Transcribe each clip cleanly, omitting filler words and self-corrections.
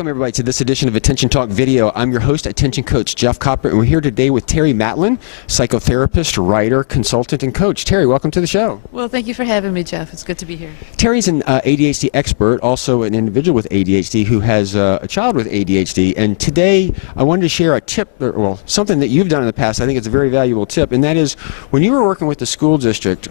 Welcome everybody to this edition of Attention Talk Video. I'm your host, Attention Coach Jeff Copper, and we're here today with Terry Matlin, psychotherapist, writer, consultant, and coach. Terry, welcome to the show. Well, thank you for having me, Jeff. It's good to be here. Terry's an ADHD expert, also an individual with ADHD who has a child with ADHD, and today I wanted to share a tip, well, something that you've done in the past. I think it's a very valuable tip, and that is when you were working with the school district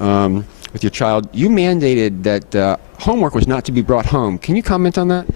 with your child, you mandated that homework was not to be brought home. Can you comment on that?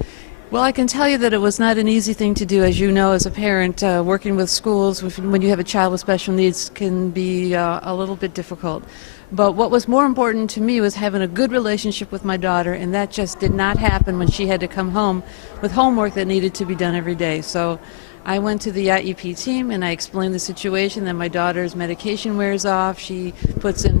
Well, I can tell you that it was not an easy thing to do. As you know, as a parent, working with schools when you have a child with special needs can be a little bit difficult. But what was more important to me was having a good relationship with my daughter, and that just did not happen when she had to come home with homework that needed to be done every day. So I went to the IEP team and I explained the situation that my daughter's medication wears off. She puts in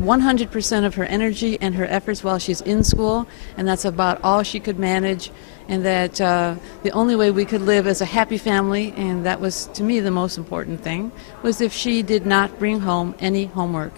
100% of her energy and her efforts while she's in school, and that's about all she could manage, and that the only way we could live as a happy family, and that was to me the most important thing, was if she did not bring home any homework.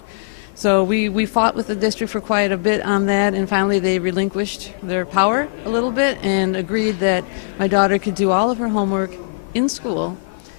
So we fought with the district for quite a bit on that, and finally they relinquished their power a little bit and agreed that my daughter could do all of her homework in school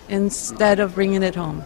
instead of bringing it home.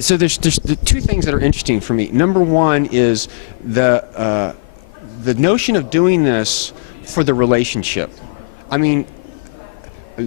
So there's the two things that are interesting for me. Number one is the notion of doing this for the relationship. I mean,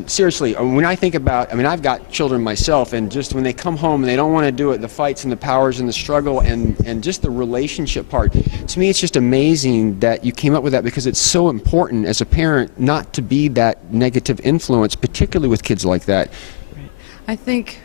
seriously, when I think about, I've got children myself, and just when they come home and they don't want to do it, the fights and the powers and the struggle and just the relationship part, to me it's just amazing that you came up with that, because it's so important as a parent not to be that negative influence, particularly with kids like that. Right. I think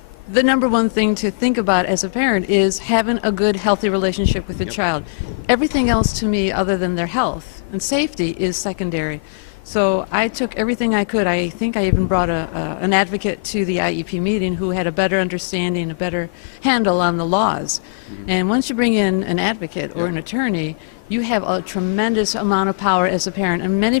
the number one thing to think about as a parent is having a good, healthy relationship with your child. Everything else to me, other than their health and safety, is secondary. So I took everything I could. I think I even brought an advocate to the IEP meeting who had a better understanding, a better handle on the laws. Mm-hmm. And once you bring in an advocate or an attorney, you have a tremendous amount of power as a parent. And many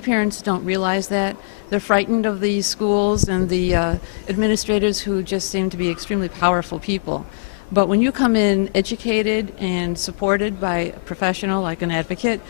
parents don't realize that. They're frightened of the schools and the administrators, who just seem to be extremely powerful people. But when you come in educated and supported by a professional like an advocate,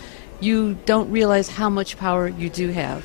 you don't realize how much power you do have.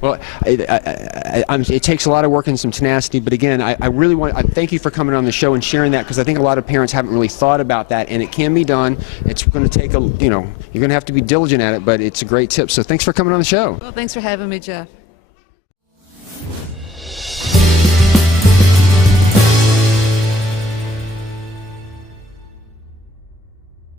Well, it takes a lot of work and some tenacity, but again, I really want to thank you for coming on the show and sharing that, because I think a lot of parents haven't really thought about that, and it can be done. It's going to take you're going to have to be diligent at it, but it's a great tip. So thanks for coming on the show. Well, thanks for having me, Jeff.